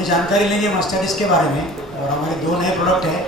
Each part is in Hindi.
थोड़ी जानकारी लेंगे मस्टैटिस के बारे में। और हमारे दो नए प्रोडक्ट हैं,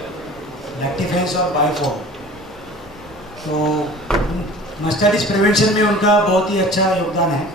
लैक्टिफेंस और बायोफोम। तो मस्टैटिस प्रिवेंशन में उनका बहुत ही अच्छा योगदान है,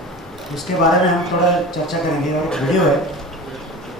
उसके बारे में हम थोड़ा चर्चा करेंगे। और वीडियो है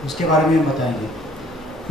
उसके बारे में हम बताएंगे।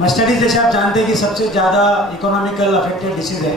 मस्टैटिस जैसे आप जानते हैं कि सबसे ज़्यादा इकोनॉमिकल अफेक्टेड डिसीज़ है,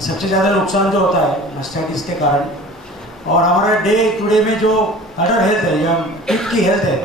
सबसे ज़्यादा नुकसान जो होता है मस्टैटिस के कारण। और हमारा डे टू डे में जो अडर हेल्थ है या पिट की हेल्थ है,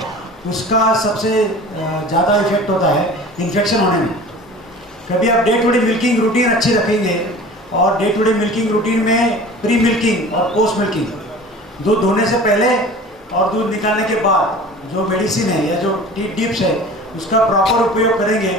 उसका सबसे ज़्यादा इफेक्ट होता है इन्फेक्शन होने में। कभी आप day to day milking routine अच्छी रखेंगे और day to day milking routine में प्री मिल्किंग और पोस्ट मिल्किंग, दूध धोने से पहले और दूध निकालने के बाद जो मेडिसिन है या जो टिप्स है उसका प्रॉपर उपयोग करेंगे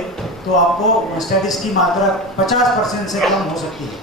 तो आपको मस्टैटिस की मात्रा 50% से कम हो सकती है।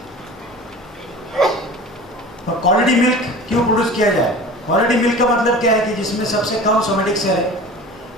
तो क्वालिटी मिल्क क्यों प्रोड्यूस किया जाए? क्वालिटी मिल्क का मतलब क्या है कि जिसमें सबसे कम सोमेटिक सेल है,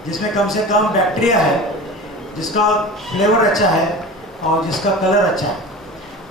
जिसमें कम से कम बैक्टीरिया है, जिसका फ्लेवर अच्छा है और जिसका कलर अच्छा है,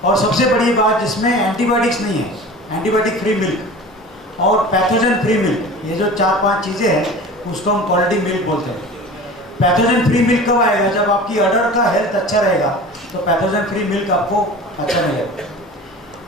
और सबसे बड़ी बात जिसमें एंटीबायोटिक्स नहीं है, एंटीबायोटिक फ्री मिल्क और पैथोजन फ्री मिल्क। ये जो 4-5 चीज़ें हैं उसको हम क्वालिटी मिल्क बोलते हैं। पैथोजन फ्री मिल्क कब आएगा? जब आपकी अडर का हेल्थ अच्छा रहेगा तो पैथोजन फ्री मिल्क आपको अच्छा मिलेगा।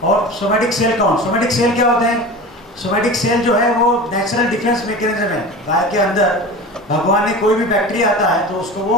और somatic cell count, somatic cell क्या होते हैं? सोमेटिक सेल जो है वो नेचुरल डिफेंस मैकेनिज्म है। गाय के अंदर भगवान ने कोई भी बैक्टीरिया आता है तो उसको वो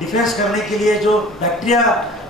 डिफेंस करने के लिए जो बैक्टीरिया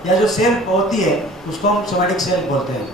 या जो सेल होती है उसको हम सोमेटिक सेल बोलते हैं।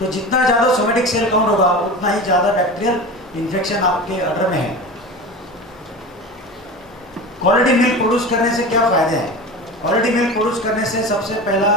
तो जितना ज़्यादा सोमेटिक सेल काउंट होगा उतना ही ज़्यादा बैक्टीरियल इन्फेक्शन आपके अडर में है। क्वालिटी मिल्क प्रोड्यूस करने से क्या फ़ायदे हैं? क्वालिटी मिल्क प्रोड्यूस करने से सबसे पहला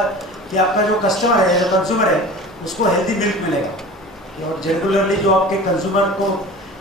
कि आपका जो कस्टमर है, जो कंज्यूमर है, उसको हेल्दी मिल्क मिलेगा और रेगुलरली जो आपके कंज्यूमर को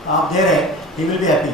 आप दे रहे हैं he will be happy.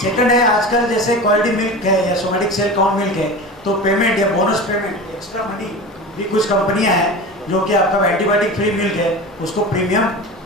Second है, आजकल जैसे क्वालिटी मिल्क है या सोमेटिक सेल काउंट मिल्क है तो पेमेंट या बोनस पेमेंट, एक्स्ट्रा मनी भी कुछ कंपनियां हैं जो कि आपका एंटीबायोटिक फ्री मिल्क है उसको प्रीमियम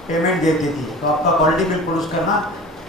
पेमेंट दे देती है। तो आपका क्वालिटी मिल्क प्रोड्यूस करना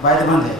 फायदेमंद है।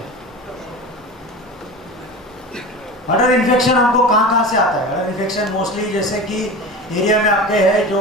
अडर इन्फेक्शन आपको कहाँ से आता है? अडर इन्फेक्शन मोस्टली जैसे कि एरिया में आपके है जो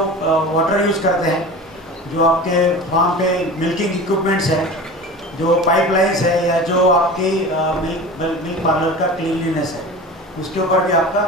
वाटर यूज़ करते हैं, जो आपके फार्म पे मिल्किंग इक्विपमेंट्स है, जो पाइपलाइंस है, या जो आपकी मिल्क पार्लर का क्लीनलीनेस है, उसके ऊपर भी आपका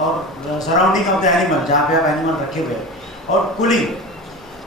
और सराउंडिंग ऑफ द एनिमल जहाँ पे आप एनिमल रखे हुए हैं, और कूलिंग,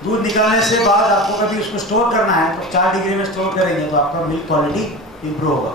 दूध निकालने से बाद आपको कभी उसको स्टोर करना है तो 4 डिग्री में स्टोर करेंगे तो आपका मिल्क क्वालिटी इम्प्रूव होगा।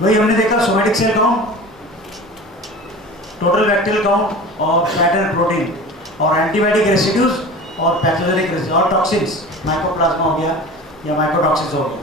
वही हमने देखा somatic cell count, total bacterial count और फैट एंड प्रोटीन और एंटीबायोटिक रेसिड्यूज और पैथोजेनिक रेसिड्यूज और टॉक्सिन्स, माइकोप्लाज्मा हो गया या माइकोटॉक्सिन्स हो गया।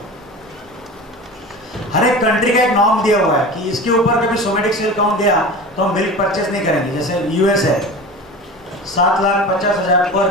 हर एक कंट्री का एक नॉर्म दिया हुआ है कि इसके ऊपर कभी सोमेटिक सेल काउंट गया तो हम मिल्क परचेज नहीं करेंगे। जैसे यूएस है 7,50,000 पर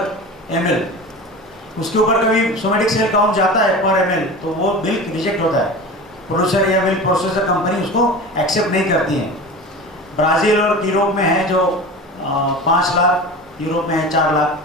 ml, उसके ऊपर कभी सोमेटिक सेल काउंट जाता है पर ml तो वो मिल्क रिजेक्ट होता है। प्रोड्यूसर या मिल्क प्रोसेसर कंपनी उसको एक्सेप्ट नहीं करती है। ब्राज़ील और यूरोप में है जो 5 लाख, यूरोप में है 4 लाख,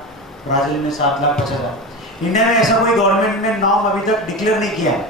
ब्राज़ील में 7,50,000। इंडिया में ऐसा कोई गवर्नमेंट ने नॉर्म अभी तक डिक्लेयर नहीं किया है,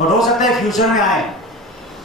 बट हो सकता है फ्यूचर में आए।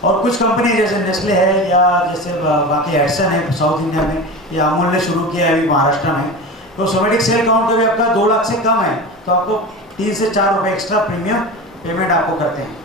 और कुछ कंपनी जैसे नेस्ले है या जैसे बाकी एडसन है साउथ इंडिया में, या अमूल ने शुरू किया है अभी महाराष्ट्र में, तो सोमेटिक सेल काउंट कभी आपका 2 लाख से कम है तो आपको 3 से 4 रुपये एक्स्ट्रा प्रीमियम पेमेंट आपको करते हैं।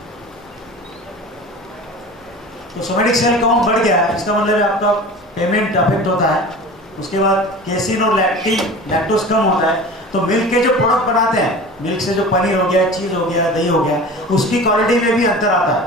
तो सोमेटिक सेल काउंट बढ़ गया है, इसका मतलब आपका पेमेंट अफेक्ट होता है। उसके बाद केसिन और लैक्टोज कम होता है तो मिल्क के जो प्रोडक्ट बनाते हैं, मिल्क से जो पनीर हो गया, चीज़ हो गया, दही हो गया, उसकी क्वालिटी में भी अंतर आता है।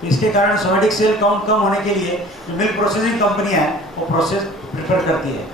तो इसके कारण सोमेटिक सेल काउंट कम होने के लिए जो मिल्क प्रोसेसिंग कंपनियां हैं वो प्रोसेस प्रेफर करती है।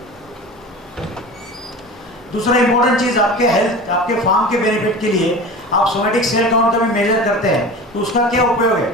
दूसरा इंपॉर्टेंट चीज़, आपके हेल्थ, आपके फार्म के बेनिफिट के लिए आप सोमेटिक सेल काउंट का भी मेजर करते हैं तो उसका क्या उपयोग है?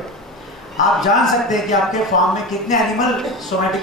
आप जान सकते हैं कि आपके फार्म में कितने एनिमल सोमेटिक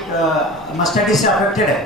मस्टैटिस से अफेक्टेड है।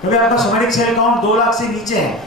क्योंकि आपका सोमेटिक सेल काउंट 2 लाख से नीचे है,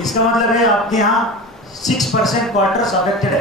इसका मतलब है आपके यहाँ 6% क्वार्टर्स अफेक्टेड है।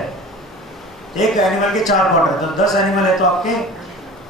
एक एनिमल के 4 क्वार्टर, तो 10 एनिमल है तो आपके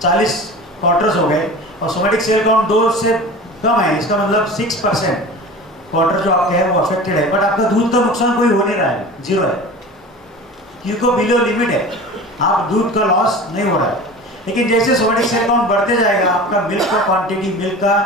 40 क्वार्टर्स हो गए। और सोमेटिक सेल काउंट 2 से कम है, इसका मतलब 6% क्वार्टर जो आपके है वो अफेक्टेड है। बट आपका दूध का नुकसान कोई हो नहीं रहा है, 0 है, क्योंकि बिलो लिमिट है, आप दूध का लॉस नहीं हो रहा है। लेकिन जैसे सोमेटिक सेल काउंट बढ़ते जाएगा आपका मिल्क का क्वांटिटी, मिल्क का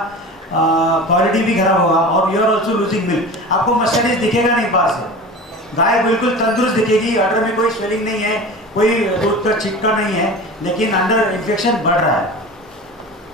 क्वालिटी भी खराब होगा और you are also losing milk. आपको मस्टैटिस दिखेगा नहीं बाहर से, गाय बिल्कुल तंदुरुस्त दिखेगी, अडर में कोई स्वेलिंग नहीं है, कोई दूध का छिटका नहीं है, लेकिन अंडर इन्फेक्शन बढ़ रहा है।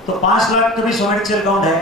तो 5 लाख का भी सोमेटिक सेल काउंट है,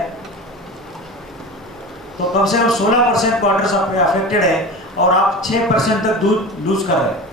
तो कम से कम 16% क्वार्टर्स आपके अफेक्टेड है और आप 6% तक दूध लूज कर रहे हैं।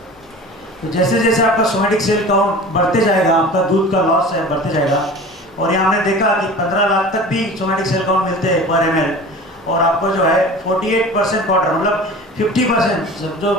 तो जैसे जैसे आपका सोमेटिक सेल काउंट बढ़ते जाएगा, आपका दूध का लॉस है बढ़ते जाएगा। और यहाँ हमने देखा कि 15 लाख तक भी सोमेटिक सेल काउंट मिलते हैं पर ml, और आपको जो है 48% क्वार्टर, मतलब 50% जो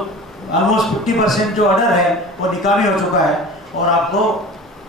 ऑलमोस्ट 50% जो अडर है वो निकामी हो चुका है, और आपको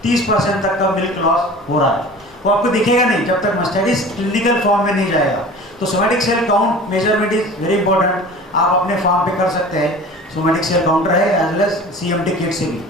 30% तक का मिल्क लॉस हो रहा है। वो आपको दिखेगा नहीं जब तक मस्टैटिस क्लिनिकल फॉर्म में नहीं जाएगा। तो somatic cell count measurement is very important, आप अपने फार्म पे कर सकते हैं। सोमेटिक सेल काउंटर है as well as CMT kit से भी।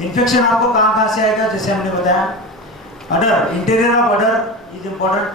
इन्फेक्शन आपको कहाँ से आएगा, जैसे हमने बताया udder, interior of udder is important,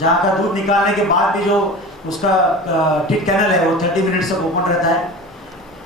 जहाँ का दूध निकालने के बाद भी जो उसका टीट कैनल है वो 30 मिनट तक ओपन रहता है।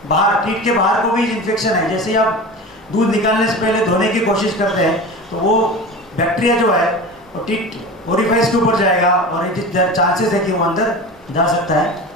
बाहर टीट के बाहर को भी इन्फेक्शन है, जैसे ही आप दूध निकालने से पहले धोने की कोशिश करते हैं तो वो बैक्टीरिया जो है वो टीट ओरिफाइस के ऊपर जाएगा और इट इज चांसेस है कि वो अंदर जा सकता है।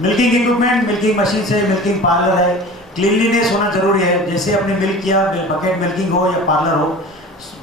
मिल्किंग इक्विपमेंट, मिल्किंग मशीन से, मिल्किंग पार्लर है, क्लीनलीनेस होना जरूरी है। जैसे आपने मिल्क किया, बकेट मिल्किंग हो या पार्लर हो,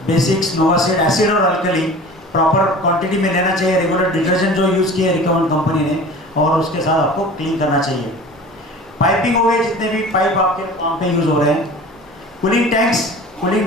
बेसिक्स नोवासिड एसिड और अल्कली प्रॉपर क्वांटिटी में लेना चाहिए। रेगुलर डिटर्जेंट जो यूज़ किया है रिकमेंड कंपनी ने, और उसके साथ आपको क्लीन करना चाहिए। पाइपिंग हो गई, जितने भी पाइप आपके फार्म पे यूज़ हो रहे हैं। कूलिंग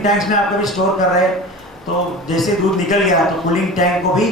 टैंक्स में आप कभी स्टोर कर रहे हैं तो जैसे दूध निकल गया तो कूलिंग टैंक को भी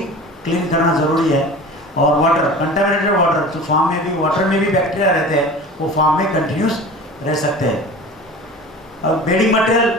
क्लीन करना ज़रूरी है। और वाटर, कंटामिनेटेड वाटर, तो फार्म में भी वाटर में भी बैक्टीरिया रहते हैं, वो फार्म में कंटिन्यूस रह सकते हैं। और बेडिंग मटेरियल,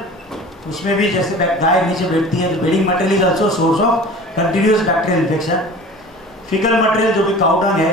उसमें भी जैसे गाय नीचे बैठती है तो bedding material is also source of continuous bacterial infection. Faecal material जो भी काउ डंग है,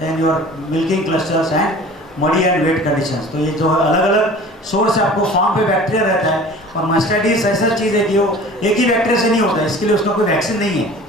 then your milking clusters and muddy and wet conditions. तो ये जो अलग अलग सोर्स है, आपको फार्म पे बैक्टीरिया रहता है। और मास्टाइटिस ऐसा चीज़ है कि वो एक ही बैक्टीरिया से नहीं होता है, इसके लिए उसका कोई वैक्सीन नहीं है।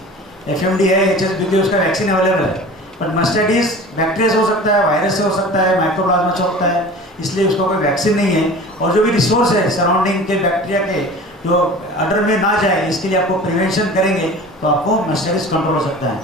FMD है, HSV के उसका वैक्सीन अवेलेबल है, बट मास्टाइटिस बैक्टीरिया से हो सकता है, वायरस से हो सकता है, माइक्रोप्लाज्मा से होता है, इसलिए उसका कोई वैक्सीन नहीं है। और जो भी रिसोर्स है सराउंडिंग के बैक्टीरिया के, जो अडर में ना जाए, इसके लिए आपको प्रिवेंशन करेंगे तो आपको मास्टाइटिस कंट्रोल हो सकता है।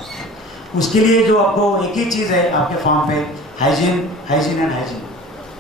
उसके लिए जो आपको एक ही चीज़ है आपके फार्म पे, हाइजीन एंड हाइजीन।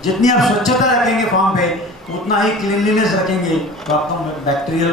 जितनी आप स्वच्छता रखेंगे फार्म पे, उतना ही क्लीनलीनेस रखेंगे तो आपका बैक्टीरियल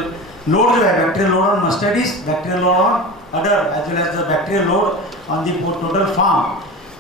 लोड जो है, bacterial load on mastitis, bacterial load on udder as well as the bacterial load on the total farm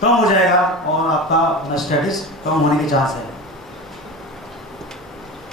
कम हो जाएगा और आपका मास्टाइटिस कम होने के चांस है।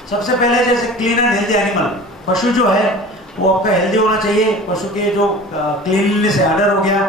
सबसे पहले जैसे क्लीन एंड हेल्दी एनिमल, पशु जो है वो आपका हेल्दी होना चाहिए। पशु के जो क्लीनलीनेस है, अडर हो गया,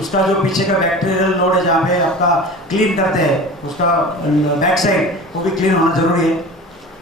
उसका जो पीछे का बैक्टीरियल लोड है जहाँ पे आपका क्लीन करते हैं, उसका बैक साइड वो भी क्लीन होना जरूरी है।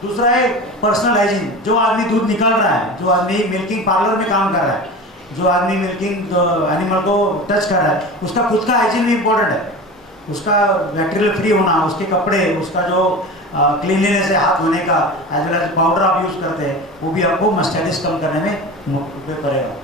दूसरा है पर्सनल हाइजीन। जो आदमी दूध निकाल रहा है, जो आदमी मिल्किंग पार्लर में काम कर रहा है, जो आदमी मिल्किंग एनिमल को टच कर रहा है, उसका खुद का हाइजीन भी इम्पोर्टेंट है। उसका बैक्टीरियल फ्री होना, उसके कपड़े, उसका जो क्लीनलीनेस है हाथ धोने का, एज वेल एज पाउडर आप यूज़ करते हैं, वो भी आपको मास्टाइटिस कम करने में उपयोग करेगा।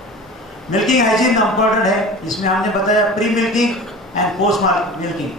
मिल्किंग हाइजीन इम्पोर्टेंट है। इसमें हमने बताया pre milking and post milking,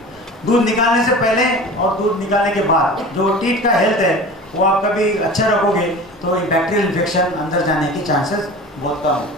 दूध निकालने से पहले और दूध निकालने के बाद जो टीट का हेल्थ है वो आप कभी अच्छा रखोगे तो बैक्टीरियल इन्फेक्शन अंदर जाने के चांसेस बहुत कम है।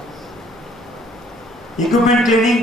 इक्विपमेंट क्लीनिंग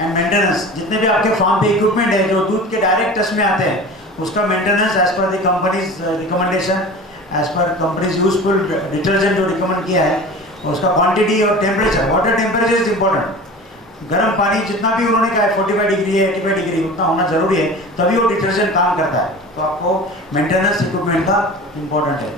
एंड मेंटेनेंस, जितने भी आपके फार्म पे इक्विपमेंट है जो दूध के डायरेक्ट टच में आते हैं, उसका maintenance as per the company's recommendation, as per company's useful detergent जो रिकमेंड किया है, उसका क्वांटिटी और temperature, water temperature is important. गर्म पानी जितना भी उन्होंने कहा है 45 डिग्री है, 85 डिग्री उतना होना जरूरी है, तभी वो डिटर्जेंट काम करता है। तो आपको मेंटेनेंस इक्विपमेंट का इम्पोर्टेंट है।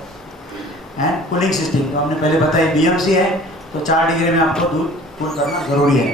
एंड कूलिंग सिस्टम, तो हमने पहले बताया BMC है तो 4 डिग्री में आपको दूध कूल करना जरूरी है।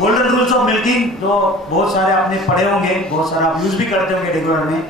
गोल्डन रूल्स ऑफ मिल्किंग, जो बहुत सारे आपने पढ़े होंगे, बहुत सारा आप यूज़ भी करते होंगे रेगुलर में।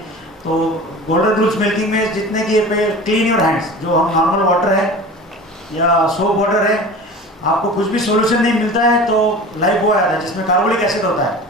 तो गोल्डन रूल्स मिल्किंग में जितने की क्लीन योर हैंड्स, जो हम नॉर्मल वाटर है या सोप वाटर है, आपको कुछ भी सॉल्यूशन नहीं मिलता है तो लाइफ बॉय आता है जिसमें कार्बोलिक एसिड होता है।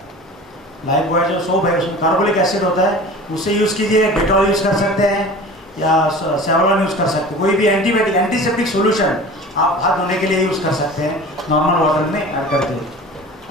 लाइफ बॉय जो सोप है उसमें कार्बोलिक एसिड होता है, उससे यूज़ कीजिए। डेटॉल यूज़ कर सकते हैं या सेवलॉन यूज़ कर सकते हैं। कोई भी एंटीबायोटिक, एंटीसेप्टिक सॉल्यूशन आप हाथ धोने के लिए यूज़ कर सकते हैं नॉर्मल वाटर में ऐड करके।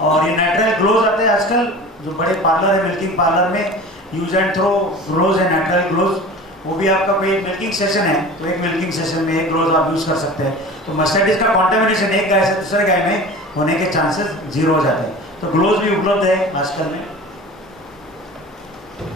और ये नेचुरल ग्लोव्स आते हैं आजकल, जो बड़े पार्लर है मिल्किंग पार्लर में, यूज एंड थ्रो ग्लोव्स है, नेचुरल ग्लोव्स। वो भी आपका कोई मिल्किंग सेशन है तो एक मिल्किंग सेशन में एक ग्लोव्स आप यूज़ कर सकते हैं। तो मास्टाइटिस का कॉन्टेमिनेशन एक गाय से दूसरे गाय में होने के चांसेस 0 हो जाते हैं। तो ग्लोव्स भी उपलब्ध है आजकल में।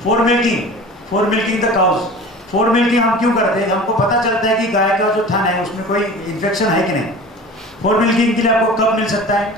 Four milking the cows. Four milking हम क्यों करते हैं? हमको पता चलता है कि गाय का जो थन है उसमें कोई इन्फेक्शन है कि नहीं। फोर मिल्किंग के लिए आपको कप मिल सकता है।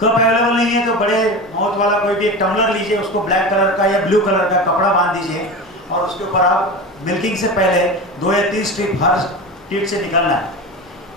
कप अवेलेबल नहीं है तो बड़े माउथ वाला कोई भी एक टम्बलर लीजिए, उसको ब्लैक कलर का या ब्लू कलर का कपड़ा बांध दीजिए और उसके ऊपर आप मिल्किंग से पहले 2 या 3 स्ट्रिप हर टीट से निकालना है।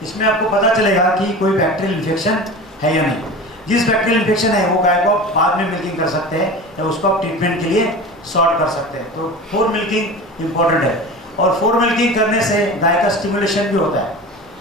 इसमें आपको पता चलेगा कि कोई बैक्टीरियल इन्फेक्शन है या नहीं। जिस बैक्टीरियल इन्फेक्शन है वो गाय को बाद में मिल्किंग कर सकते हैं या उसको आप ट्रीटमेंट के लिए सॉर्ट कर सकते हैं। तो फोर मिल्किंग इंपॉर्टेंट है। और फोर मिल्किंग करने से गाय का स्टिमुलेशन भी होता है।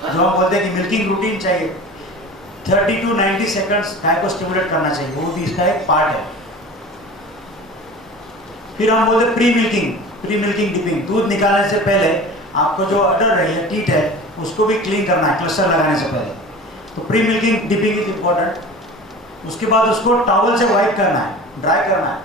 जो हम बोलते हैं कि मिल्किंग रूटीन चाहिए, 30 to 90 सेकंड्स गाय को स्टिमुलेट करना चाहिए, वो भी इसका एक पार्ट है। फिर हम बोलते हैं प्री मिल्किंग डिपिंग। दूध निकालने से पहले आपको जो अडर है, टीट है, उसको भी क्लीन करना है क्लस्टर लगाने से पहले। तो pre milking dipping is important. उसके बाद उसको टॉवल से वाइप करना है, ड्राई करना है।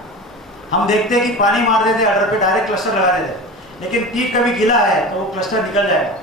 हम देखते हैं कि पानी मार देते हैं अडर पे, डायरेक्ट क्लस्टर लगा देते हैं, लेकिन टीट कभी गीला है तो वो क्लस्टर निकल जाएगा,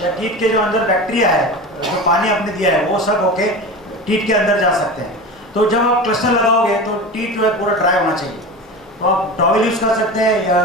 या टीट के जो अंदर बैक्टीरिया है, जो पानी आपने दिया है, वो सब होके टीट के अंदर जा सकते हैं। तो जब आप क्लस्टर लगाओगे तो टीट जो है पूरा ड्राई होना चाहिए। तो आप टॉवल यूज़ कर सकते हैं या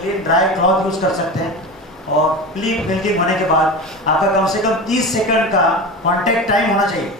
क्लीन ड्राई क्लॉथ यूज़ कर सकते हैं। और प्री मिल्किंग होने के बाद आपका कम से कम 30 सेकंड का कांटेक्ट टाइम होना चाहिए।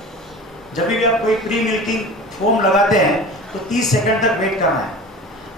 जब भी आप कोई प्री मिल्किंग फोम लगाते हैं तो 30 सेकंड तक वेट करना है।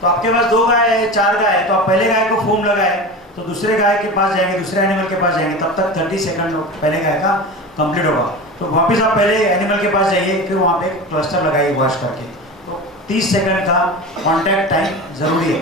तो आपके पास 2 गाय है, 4 गाय है, तो आप पहले गाय को फोम लगाए तो दूसरे गाय के पास जाएंगे, दूसरे एनिमल के पास जाएंगे, तब तक 30 सेकंड पहले गाय का कंप्लीट होगा। तो वापस आप पहले एनिमल के पास जाइए, फिर वहाँ पे क्लस्टर लगाइए वॉश करके। तो 30 सेकंड का कांटेक्ट टाइम ज़रूरी है।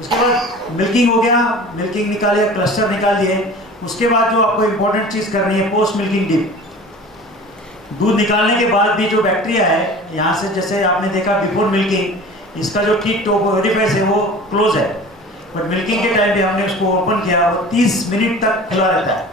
उसके बाद मिल्किंग हो गया, मिल्किंग निकालिए, क्लस्टर निकाल दिए। उसके बाद जो आपको इम्पोर्टेंट चीज़ करनी है, पोस्ट मिल्किंग डिप। दूध निकालने के बाद भी जो बैक्टीरिया है यहाँ से, जैसे आपने देखा बिफोर मिल्किंग इसका जो टीट ओरिफाइस है वो क्लोज है, बट मिल्किंग के टाइम पे हमने उसको ओपन किया, वो 30 मिनट तक खुला रहता है।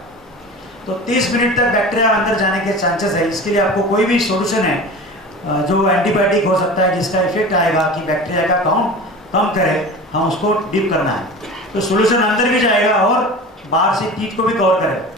तो 30 मिनट तक बैक्टीरिया अंदर जाने के चांसेस है। इसके लिए आपको कोई भी सोल्यूशन है जो एंटीबायोटिक हो सकता है, जिसका इफेक्ट आएगा कि बैक्टीरिया का काउंट कम करे, हम उसको डिप करना है। तो सोल्यूशन अंदर भी जाएगा और बाहर से टीट को भी कवर करे।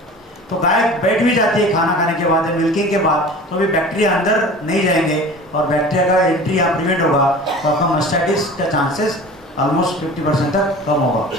तो गाय बैठ भी जाती है खाना खाने के बाद, मिल्किंग के बाद, तो भी बैक्टीरिया अंदर नहीं जाएंगे और बैक्टीरिया का एंट्री यहाँ प्रिवेंट होगा, तो आपका मास्टाइटिस का चांसेस ऑलमोस्ट 50% तक कम होगा।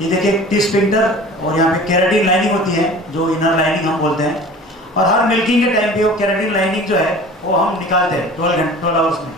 ये देखिए टी स्पिंक्टर, और यहाँ पे केराटिन लाइनिंग होती है जो इनर लाइनिंग हम बोलते हैं। और हर मिल्किंग के टाइम पे वो केराटिन लाइनिंग जो है वो हम निकालते हैं 12 आवर्स में।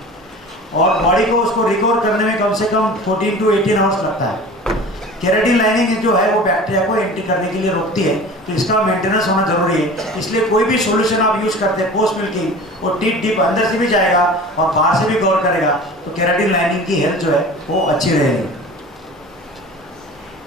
और बॉडी को उसको रिकवर करने में कम से कम 14 to 18 आवर्स लगता है। केराटिन लाइनिंग जो है वो बैक्टीरिया को एंट्री करने के लिए रोकती है, तो इसका मेंटेनेंस होना जरूरी है। इसलिए कोई भी सॉल्यूशन आप यूज करते हैं पोस्ट मिल्किंग, और टीट डिप अंदर से भी जाएगा और बाहर से भी कवर करेगा, तो केराटिन लाइनिंग की हेल्थ जो है वो अच्छी रहेगी।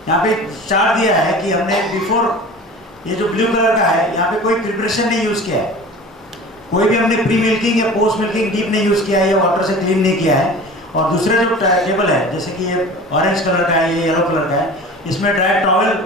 यहाँ पे चार्ट दिया है कि हमने बिफोर, ये जो ब्लू कलर का है, यहाँ पे कोई प्रिपरेशन नहीं यूज किया है, कोई भी हमने प्री मिल्किंग या पोस्ट मिल्किंग डीप नहीं यूज किया है या वाटर से क्लीन नहीं किया है। और दूसरा जो टेबल है, जैसे कि ये ऑरेंज कलर का है, ये येलो कलर का है, इसमें ड्राई टॉवल,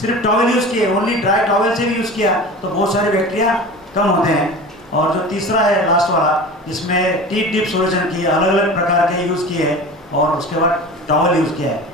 सिर्फ टॉवल यूज़ किए, ओनली ड्राई टॉवल से भी यूज़ किया तो बहुत सारे बैक्टीरिया कम होते हैं। और जो तीसरा है लास्ट वाला, इसमें टीट डिप सोल्यूशन की अलग अलग प्रकार के यूज़ किए हैं और उसके बाद टॉवल यूज़ किया है।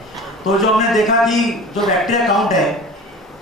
तो जो हमने देखा कि जो बैक्टीरिया काउंट है,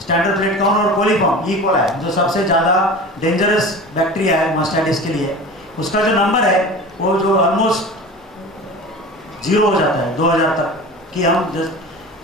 स्टैंडर्ड प्लेट काउंट और कोलीफॉर्म इक्वल है, जो सबसे ज़्यादा डेंजरस बैक्टीरिया है मास्टाइटिस के लिए, उसका जो नंबर है वो जो ऑलमोस्ट 0 हो जाता है 2000 तक, कि हम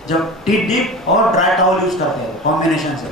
जब टीट डिप और ड्राई टॉवल यूज करते हैं कॉम्बिनेशन से।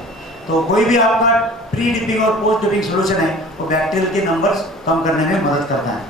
तो कोई भी आपका प्री डिपिंग और पोस्ट डिपिंग सोल्यूशन है वो बैक्टीरियल के नंबर्स कम करने में मदद करता है।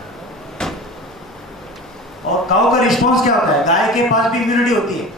और काऊ का रिस्पॉन्स क्या होता है? गाय के पास भी इम्यूनिटी होती है।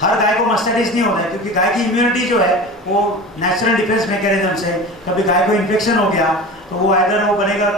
हर गाय को मास्टाइटिस नहीं होता है, क्योंकि गाय की इम्यूनिटी जो है वो नेचुरल डिफेंस मैकेनिज्म से, कभी गाय को इन्फेक्शन हो गया तो वो आइदर वो बनेगा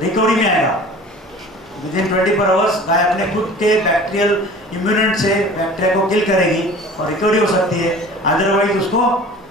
रिकवरी में आएगा, विदिन 24 आवर्स गाय अपने खुद के बैक्टीरियल इम्यूनेंट से बैक्टीरिया को किल करेगी और रिकवरी हो सकती है। अदरवाइज उसको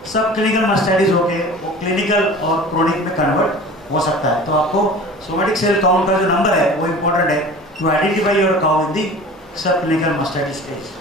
सब क्लिनिकल मास्टाइटिस होके वो क्लिनिकल और क्रोनिक में कन्वर्ट हो सकता है। तो आपको सोमेटिक सेल काउंट का जो नंबर है वो इम्पोर्टेंट है to identify your cow in the subclinical mastitis stage.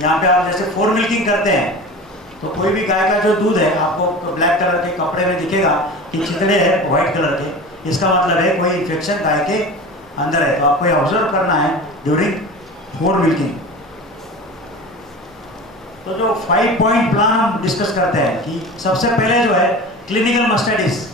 यहाँ पे आप जैसे 4 मिल्किंग करते हैं तो कोई भी गाय का जो दूध है आपको ब्लैक कलर के कपड़े में दिखेगा कि चितड़े हैं व्हाइट कलर के, इसका मतलब है कोई इन्फेक्शन गाय के अंदर है। तो आपको ये ऑब्जर्व करना है ड्यूरिंग 4 मिल्किंग। तो जो 5 पॉइंट प्लान हम डिस्कस करते हैं कि सबसे पहले जो है क्लिनिकल मास्टाइटिस,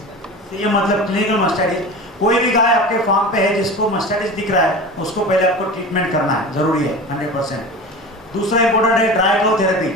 ये मतलब क्लिनिकल मास्टाइटिस कोई भी गाय आपके फार्म पे है जिसको मास्टाइटिस दिख रहा है, उसको पहले आपको ट्रीटमेंट करना है, जरूरी है 100%। दूसरा इंपॉर्टेंट है dry cow therapy.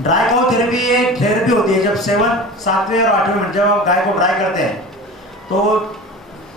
Dry cow therapy एक थेरेपी होती है जब 7वें और 8वें मिनट जब आप गाय को ड्राई करते हैं तो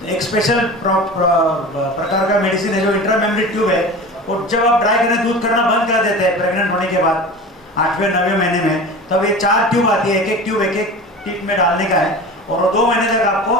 एक स्पेशल प्रकार का मेडिसिन है जो इंट्रामेमरी ट्यूब है, और जब आप ड्राई करने दूध करना बंद कर देते हैं प्रेग्नेंट होने के बाद 8वें-9वें महीने में, तब ये 4 ट्यूब आती है, एक ट्यूब एक टिप में डालने का है, और 2 महीने तक आपको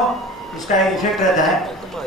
इसका इफेक्ट रहता है।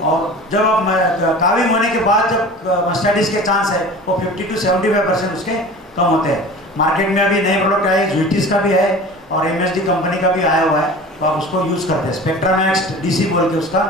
और जब आप काविंग होने के बाद जब मास्टाइटिस के चांस है वो 50 to 75% उसके कम होते हैं। मार्केट में अभी नए प्रोडक्ट आए, जुइटिस का भी है और MSD कंपनी का भी आया हुआ है, तो आप उसको यूज़ करते हैं। स्पेक्ट्रामैक्स DC बोल के उसका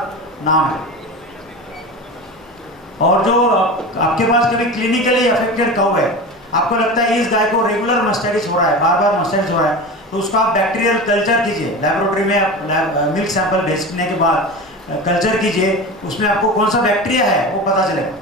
नाम है। और जो आपके पास कभी क्लिनिकली अफेक्टेड काउ है, आपको लगता है इस गाय को रेगुलर मास्टाइटिस हो रहा है, बार बार मास्टाइटिस हो रहा है, तो उसका आप बैक्टीरियल कल्चर कीजिए। लेबोरेटरी में आप मिल्क सैंपल भेजने के बाद कल्चर कीजिए, उसमें आपको कौन सा बैक्टीरिया है वो पता चलेगा।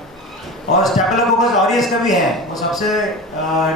और स्टेफिलोकोकस ऑरियस का भी है, वो सबसे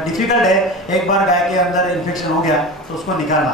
डिफिकल्ट है, एक बार गाय के अंदर इन्फेक्शन हो गया तो उसको निकालना।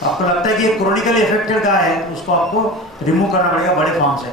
तो आपको लगता है कि ये क्रोनिकली अफेक्टेड गाय है, तो उसको आपको रिमूव करना पड़ेगा बड़े फार्म से।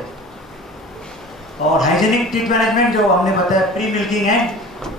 और हाइजीनिक टीट मैनेजमेंट जो हमने बताया, pre milking and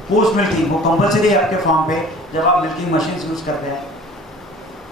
post milking, वो कंपलसरी है आपके फार्म पे जब आप मिल्किंग मशीन यूज करते हैं।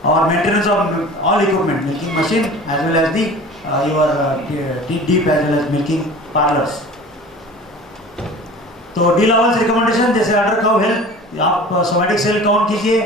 और maintenance of all equipment, milking machine as well as the your teat dip as well as milking parlours. तो डी लेवल्स रिकमेंडेशन जैसे अडर काउ हेल्थ, आप सोमैटिक सेल काउंट कीजिए,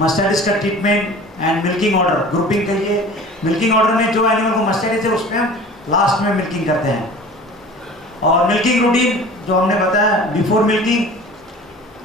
मास्टाइटिस का treatment and milking order grouping करिए। मिल्किंग ऑर्डर में जो एनिमल को मास्टाइटिस है उसमें हम लास्ट में मिल्किंग करते हैं। और मिल्किंग रूटीन जो हमने बताया, before milking,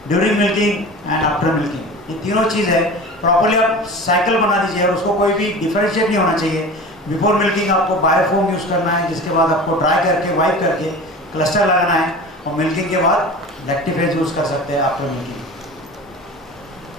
during milking and after milking, ये तीनों चीज़ है। प्रॉपर्ली आप साइकिल बना दीजिए और उसको कोई भी डिफरेंशिएट नहीं होना चाहिए। बिफोर मिल्किंग आपको बायोफोम यूज़ करना है, जिसके बाद आपको ड्राई करके वाइप करके क्लस्टर लगाना है, और मिल्किंग के बाद लैक्टिफेज यूज़ कर सकते हैं आफ्टर मिल्किंग।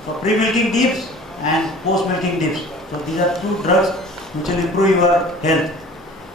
तो pre milking dips and post milking dips, तो these are 2 drugs which will improve your health.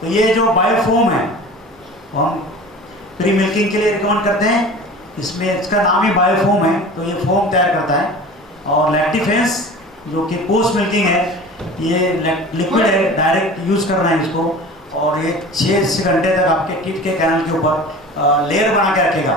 तो ये जो बायोफोम है वो हम प्री मिल्किंग के लिए रिकमेंड करते हैं, इसमें इसका नाम ही बायोफोम है, तो ये फोम तैयार करता है। और लैक्टिफेंस जो कि पोस्ट मिल्किंग है, ये लिक्विड है, डायरेक्ट यूज़ करना है इसको, और ये 6 घंटे तक आपके टीथ के कैनल के ऊपर लेयर बना के रखेगा।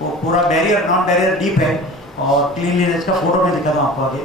वो पूरा बैरियर, नॉन बैरियर डीप है, और क्लीनलीनेस का फोटो में दिखाता हूँ आपको आगे।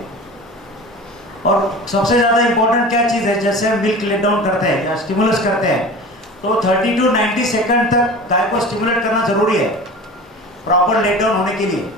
और सबसे ज़्यादा इंपॉर्टेंट क्या चीज़ है, जैसे हम मिल्क लेट डाउन करते हैं या स्टिमुलस करते हैं, तो 30 to 90 सेकंड तक गाय को स्टिमुलेट करना जरूरी है प्रॉपर लेट डाउन होने के लिए।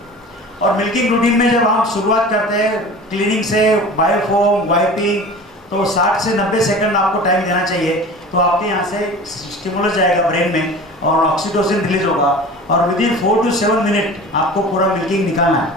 और मिल्किंग रूटीन में जब हम शुरुआत करते हैं क्लीनिंग से, बायोफोम, वाइपिंग, तो 60 से 90 सेकंड आपको टाइम देना चाहिए। तो आपके यहाँ से स्टिमुलस जाएगा ब्रेन में और ऑक्सीटोसिन रिलीज होगा, और विदिन 4 to 7 मिनट आपको पूरा मिल्किंग निकालना है।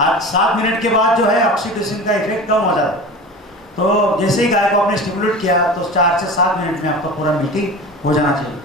आज 7 मिनट के बाद जो है ऑक्सीटोसिन का इफेक्ट कम हो जाता है। तो जैसे ही गाय को आपने स्टिमुलेट किया तो 4 से 7 मिनट में आपका पूरा मिल्किंग हो जाना चाहिए।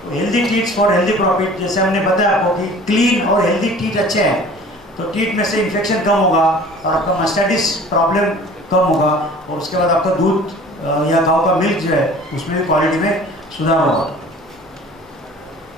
तो healthy tits for healthy profit, जैसे हमने बताया आपको कि क्लीन और हेल्दी टीट अच्छे हैं तो टीट में से इन्फेक्शन कम होगा और आपका मास्टाइटिस प्रॉब्लम कम होगा, और उसके बाद आपका दूध या गाँव का मिल्क जो है उसमें भी क्वालिटी में सुधार होगा।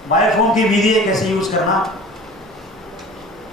बायोफोम की विधि है कैसे यूज करना।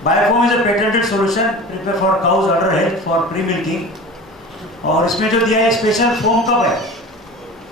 Biofoam is a patented solution prepare for cows udder health for pre milking, और इसमें जो दिया है स्पेशल फोम कप है।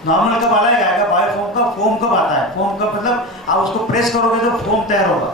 नॉर्मल कप अलग आएगा, बायोफोम का फोम कप आता है। फोम कप मतलब आप उसको प्रेस करोगे तो फोम तैयार होगा,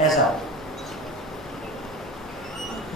ऐसा।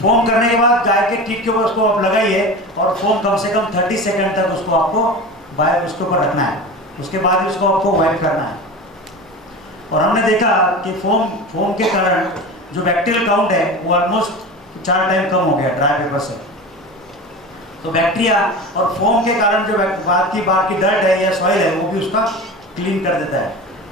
फोम करने के बाद गाय के टीथ के ऊपर उसको आप लगाइए, और फोम कम से कम 30 सेकंड तक उसको आपको वाइप उसके ऊपर रखना है, उसके बाद उसको आपको वाइप करना है। और हमने देखा कि फोम के कारण जो बैक्टीरियल काउंट है वो ऑलमोस्ट 4 टाइम कम हो गया ड्राई पेपर से। तो बैक्टीरिया और फोम के कारण जो बात की डर्ट है या सॉइल है वो भी उसका क्लीन कर देता है।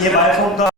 ये बायोफोम का